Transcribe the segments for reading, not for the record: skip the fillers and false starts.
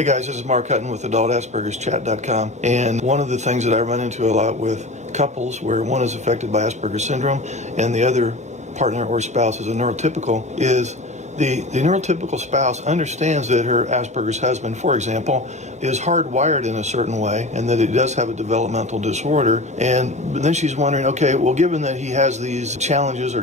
Hey guys, this is Mark Hutten with AdultAsperger'sChat.com, and one of the things that I run into a lot with couples where one is affected by Asperger's syndrome and the other partner or spouse is a neurotypical is the neurotypical spouse understands that her Asperger's husband, for example, is hardwired in a certain way and that he does have a developmental disorder, and then she's wondering, okay, well, given that he has these challenges or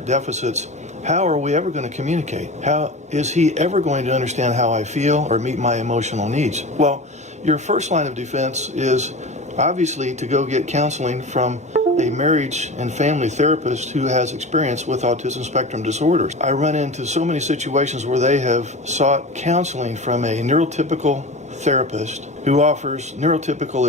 deficits, how are we ever going to communicate? How is he ever going to understand how I feel or meet my emotional needs? Well, your first line of defense is obviously to go get counseling from a marriage and family therapist who has experience with autism spectrum disorders. I run into so many situations where they have sought counseling from a neurotypical therapist who offers neurotypical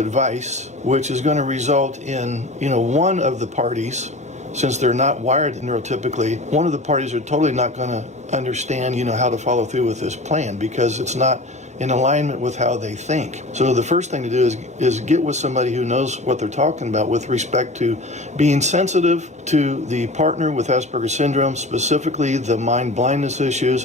advice, which is going to result in, one of the parties, since they're not wired neurotypically, one of the parties are totally not going to understand, how to follow through with this plan because it's not in alignment with how they think. So the first thing to do is get with somebody who knows what they're talking about with respect to being sensitive to the partner with Asperger's syndrome, specifically the mind blindness issues,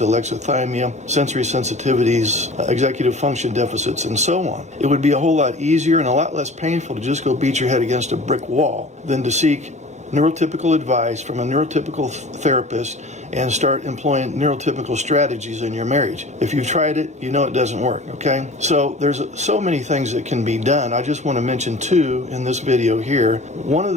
alexithymia, sensory sensitivities, executive function deficits, and so on. It would be a whole lot easier and a lot less painful to just go beat your head against a brick wall than to seek neurotypical advice from a neurotypical therapist and start employing neurotypical strategies in your marriage. If you've tried it, you know it doesn't work, okay? So there's so many things that can be done. I just want to mention two in this video here. One of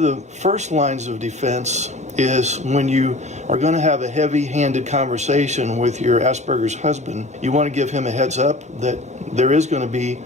the first lines of defense is when you are going to have a heavy-handed conversation with your Asperger's husband, you want to give him a heads up that there is going to be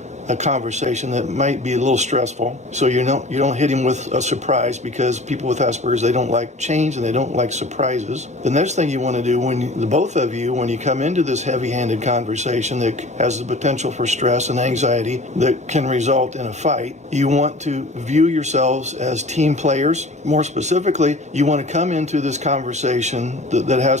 a conversation that might be a little stressful, so you don't hit him with a surprise, because people with Asperger's, they don't like change and they don't like surprises. The next thing you want to do when you come into this heavy-handed conversation that has the potential for stress and anxiety that can result in a fight, you want to view yourselves as team players. More specifically, you want to come into this conversation that has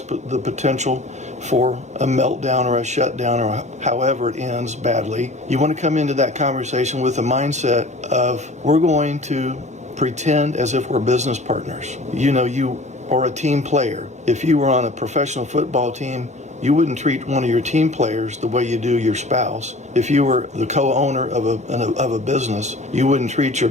the potential for a meltdown or a shutdown or however it ends badly. You want to come into that conversation with the mindset of, we're going to pretend as if we're business partners. You are a team player. If you were on a professional football team, you wouldn't treat one of your team players the way you do your spouse. If you were the co-owner of a business, you wouldn't treat your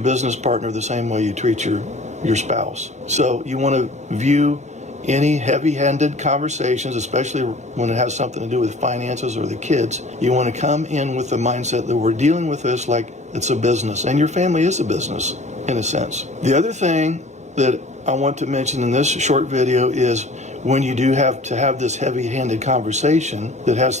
business partner the same way you treat your spouse. So you want to view any heavy-handed conversations, especially when it has something to do with finances or the kids, you want to come in with the mindset that we're dealing with this like it's a business, and your family is a business in a sense. The other thing that I want to mention in this short video is when you do have to have this heavy-handed conversation that has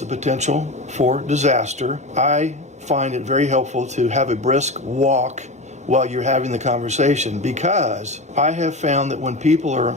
the potential for disaster, I find it very helpful to have a brisk walk while you're having the conversation, because I have found that when people are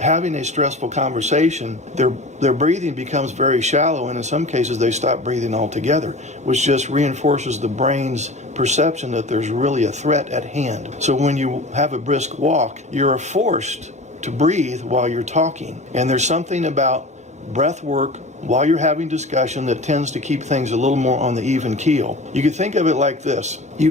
having a stressful conversation, their breathing becomes very shallow, and in some cases they stop breathing altogether, which just reinforces the brain's perception that there's really a threat at hand. So when you have a brisk walk, you're forced to breathe while you're talking, and there's something about breath work while you're having discussion that tends to keep things a little more on the even keel. You could think of it like this: you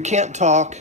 can't talk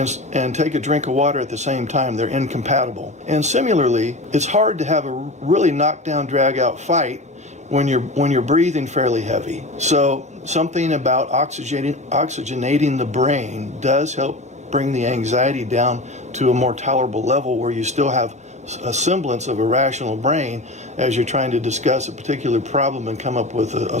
and take a drink of water at the same time. They're incompatible. And similarly, it's hard to have a really knockdown, drag-out fight when you're breathing fairly heavy. So something about oxygenating the brain does help bring the anxiety down to a more tolerable level where you still have a semblance of a rational brain as you're trying to discuss a particular problem and come up with a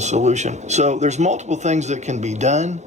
solution. So there's multiple things that can be done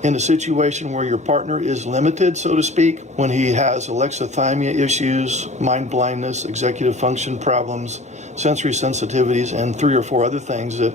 in a situation where your partner is limited, so to speak, when he has alexithymia issues, mind blindness, executive function problems, sensory sensitivities, and 3 or 4 other things that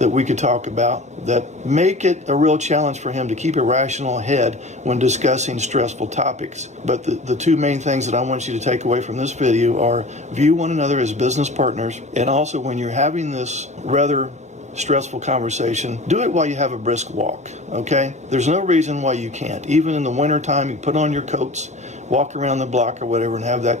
we could talk about that make it a real challenge for him to keep a rational head when discussing stressful topics. But the two main things that I want you to take away from this video are view one another as business partners, and also when you're having this rather stressful conversation, do it while you have a brisk walk, okay? There's no reason why you can't. Even in the wintertime, you put on your coats, walk around the block or whatever, and have that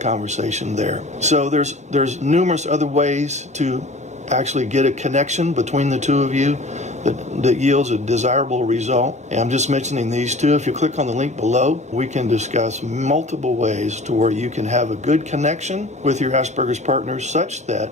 conversation there. So there's numerous other ways to actually get a connection between the two of you that yields a desirable result. And I'm just mentioning these two. If you click on the link below, we can discuss multiple ways to where you can have a good connection with your Asperger's partners such that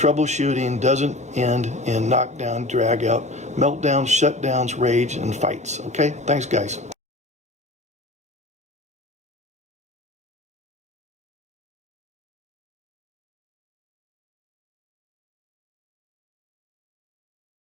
troubleshooting doesn't end in knockdown, drag out, meltdowns, shutdowns, rage, and fights. Okay? Thanks, guys.